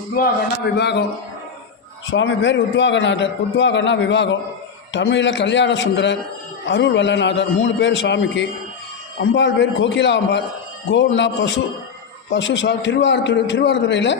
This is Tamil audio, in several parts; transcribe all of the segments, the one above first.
உத்வாகனா விவாகம். சுவாமி பேர் உத்வாகநாதர். உத்வாகனா விவாகம். தமிழில் கல்யாண சுந்தரர், அருள் வல்லநாதர் 3 பேர் சுவாமிக்கு. அம்பாள் பேர் கோகிலா அம்பாள். கோன்னா பசு. திருவாரூரையில்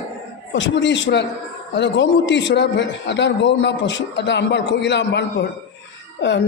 பசுபதீஸ்வரர், அது கோமுத்தீஸ்வரர் பேர். அதான் கோன்னா பசு, அதான் அம்பாள் கோகிலா அம்பாள் பேர்.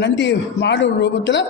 நந்தி மாடு ரூபத்தில்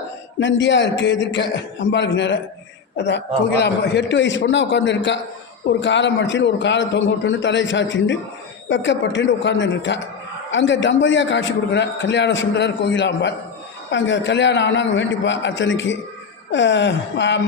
நந்தியாக இருக்குது எதிர்க்க அம்பாளுக்கு நேரம். அதான் கோகிலா அம்பாள். 8 வயசு பொண்ணாக உட்காந்துருக்கா. ஒரு காலை மடிச்சுட்டு ஒரு காலை தொங்க விட்டுன்னு தலையை சாய்ச்சிட்டு வெக்கப்பட்டு உட்காந்துருக்கா. அங்கே தம்பதியாக காட்சி கொடுக்குறா கல்யாண சுந்தரர் கோகிலா அம்பாள். அங்கே கல்யாணம் ஆனால் வேண்டிப்பா அர்ச்சனைக்கு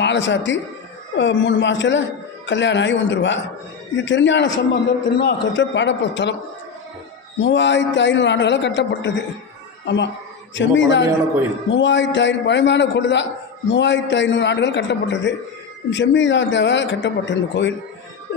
மாலை சாத்தி 3 மாதத்தில் கல்யாணம் ஆகி வந்துடுவா. இது திருஞான சம்பந்தர் திருநாக்கத்தில் பாடப்ப ஸ்தலம். 3500 ஆண்டுகளாக கட்டப்பட்டது. ஆமாம், செம்மிதான கோயில். 3500 பழமையான கோயில் தான். 3500 ஆண்டுகள் கட்டப்பட்டது. செம்மிதான தேவையாக கட்டப்பட்ட இந்த கோயில்.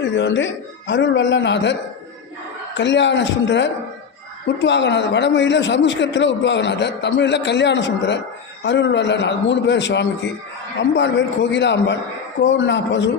இது அருள் வல்லநாதர், கல்யாண சுந்தரர், உத்வாகநாதர். வடமொழியில் சமஸ்கிருதத்தில் உத்வாகநாதர், தமிழில் கல்யாண சுந்தரர், அருள் வல்லநாதர் 3 பேர் சுவாமிக்கு. அம்பாள் பேர் கோகிலா அம்பாள். கோன்னா பசு,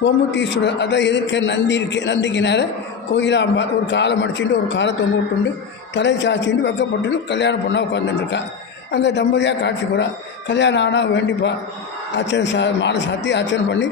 கோமுத்தீஸ்வரர், அதான் எதிர்க்க நந்தி இருக்குது. நந்திக்கு நேரம் கோகிலா அம்பாள். ஒரு காலை மடிச்சுட்டு ஒரு காலை தொங்க விட்டுண்டு தலை சாய்ச்சிட்டு வெக்கப்பட்டு கல்யாணம் பண்ணால் உட்காந்துட்டுருக்கா. அங்கே தம்பதியாக காட்சி போகிறா. கல்யாணம் ஆனால் வேண்டிப்பா அர்ச்சனை மாலை சாத்தி அர்ச்சனை பண்ணி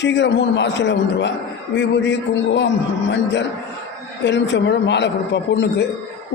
சீக்கிரம் 3 மாதத்தில் வந்துடுவா. விபூதி, குங்குமம், மஞ்சள், எலுமிச்சம்பழம் மாலை கொடுப்பா பொண்ணுக்கு.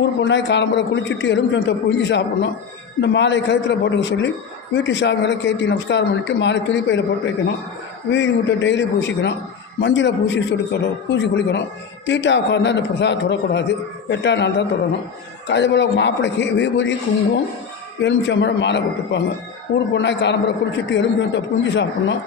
ஊர் பொண்ணாய் காலம்புரை குளிச்சுட்டு எலுமிச்சம்பழத்தை புழிஞ்சு சாப்பிட்ணும். இந்த மாலை கழுத்தில் போட்டுக்க சொல்லி வீட்டு சாமிகளை கேட்டி நமஸ்காரம் பண்ணிவிட்டு மாலை துணிப்பையில் போட்டு வைக்கணும். வீடு விட்டு டெய்லி பூசிக்கணும். மஞ்சளை பூசி சுடுக்கணும், பூசி குளிக்கணும். தீட்டா உட்காந்தா அந்த பிரசாதம் தொடக்கூடாது. 8ஆம் நாள் தான் தொடணும். அதேபோல் மாப்பிள்ளைக்கு விபூதி, குங்குமம், எலுமிச்சம்பழம் மாலை கொடுத்துருப்பாங்க. ஊர் பொண்ணாய் காலம்புரை குளிச்சுட்டு எலுமிச்சம்பழத்தை புழிஞ்சு சாப்பிட்ணும்.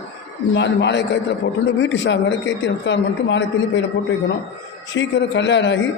மாலையை கழுத்தில் போட்டு வீட்டு சாமிகளை கேட்டி நமஸ்காரம் பண்ணிட்டு மாலை துணிப்பையில் போட்டு வைக்கணும். சீக்கிரம் கல்யாணம் ஆகி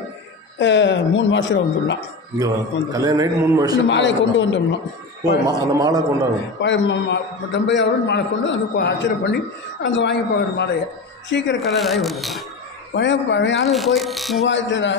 3 மாதத்தில் வந்துடலாம். கல்யாணம் ஆகிட்டு 3 மாதம் மாலை கொண்டு வந்துடணும். அந்த மாலை கொண்டாடும் தம்பதியாரோட மாலை கொண்டு அங்கே அர்ச்சனை பண்ணி அங்கே வாங்கி போகிற மாலையை சீக்கிரம் கல்யாணம் ஆகி வந்துடலாம். பழையான கோயில் 3000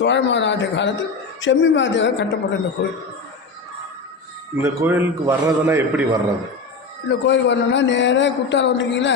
சோழ மகாராஜ காலத்தில் செம்மி மாதேவ கட்டப்பட்ட இந்த கோயில். இந்த கோயிலுக்கு வர்றதுன்னா எப்படி வர்றது? இந்த கோயிலுக்கு வரணுன்னா நேராக குற்றாலம் வந்துட்டிங்களா,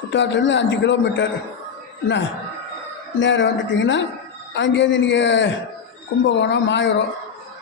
குற்றாலத்துலேருந்து 5 கிலோமீட்டர் என்ன நேராக வந்துட்டிங்கன்னா அங்கேருந்து நீங்கள் கும்பகோணம், மாயூரம்,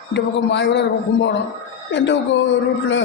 இந்த பக்கம் மாயூரம் இருக்கும் கும்பகோணம். எந்த ரூட்டில்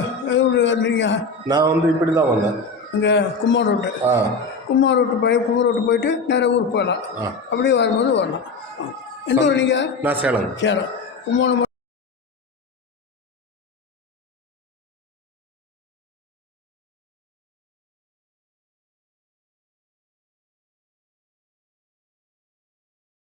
வந்தீங்க? நான் இப்படி தான் வந்தேன். இங்கே Kumbakonam route. Kumbakonam route Kumbakonam route போயிட்டு நேராக ஊருக்கு போகலாம். அப்படியே வரும்போது வரலாம். எந்த ஊர் நீங்கள்? நான் சேலம். கும்பகோணம்